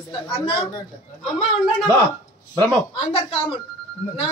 ఇస్తారు అన్న అమ్మ ఉండండి అందరు కామన్ నా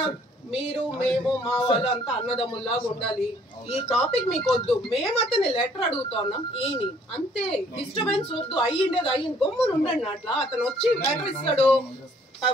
మీరు మేము మా వాళ్ళు అంతా అన్నదమ్ముల్లాగా ఉండాలి. ఈ టాపిక్ మీకు వద్దు, మేము అతని లెటర్ అడుగుతున్నాం ఈయన అంతే. డిస్టర్బెన్స్ వద్దు, అయ్యిండేది అయ్యింది, గమ్మున ఉండండి. అట్లా అతను వచ్చి లెటర్ ఇస్తాడు,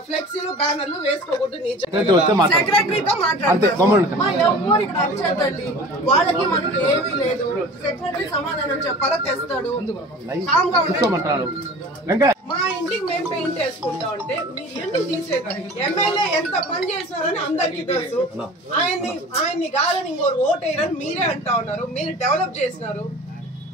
ఫ్లెక్సీలు బ్యానర్లు వేసుకోకూడదు. సెక్రటరీతో మాట్లాడతారు, మా ఎవరు ఇక్కడ వచ్చేదండి, వాళ్ళకి మనకి ఏమీ లేదు. సెక్రటరీ సమాధానం చెప్పాలా తెస్తాడు, కామ్గా ఉంటాడు. మా ఇంటికి మేము పెయింట్ వేసుకుంటా ఉంటే మీరు ఎందుకు తీసేది? ఎమ్మెల్యే ఎంత పని చేసినారని అందరికీ తెలుసు. ఆయన్ని కాదని ఇంకోరు ఓట్ వేయరని మీరే అంటా ఉన్నారు. మీరు డెవలప్ చేసినారు,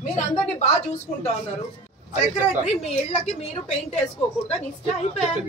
మీరు అందరినీ బాగా చూసుకుంటా ఉన్నారు. సెక్రటరీ మీ ఇళ్ళకి మీరు పెయింట్ వేసుకోకూడదు అని ఇస్తే అయిపోయారు.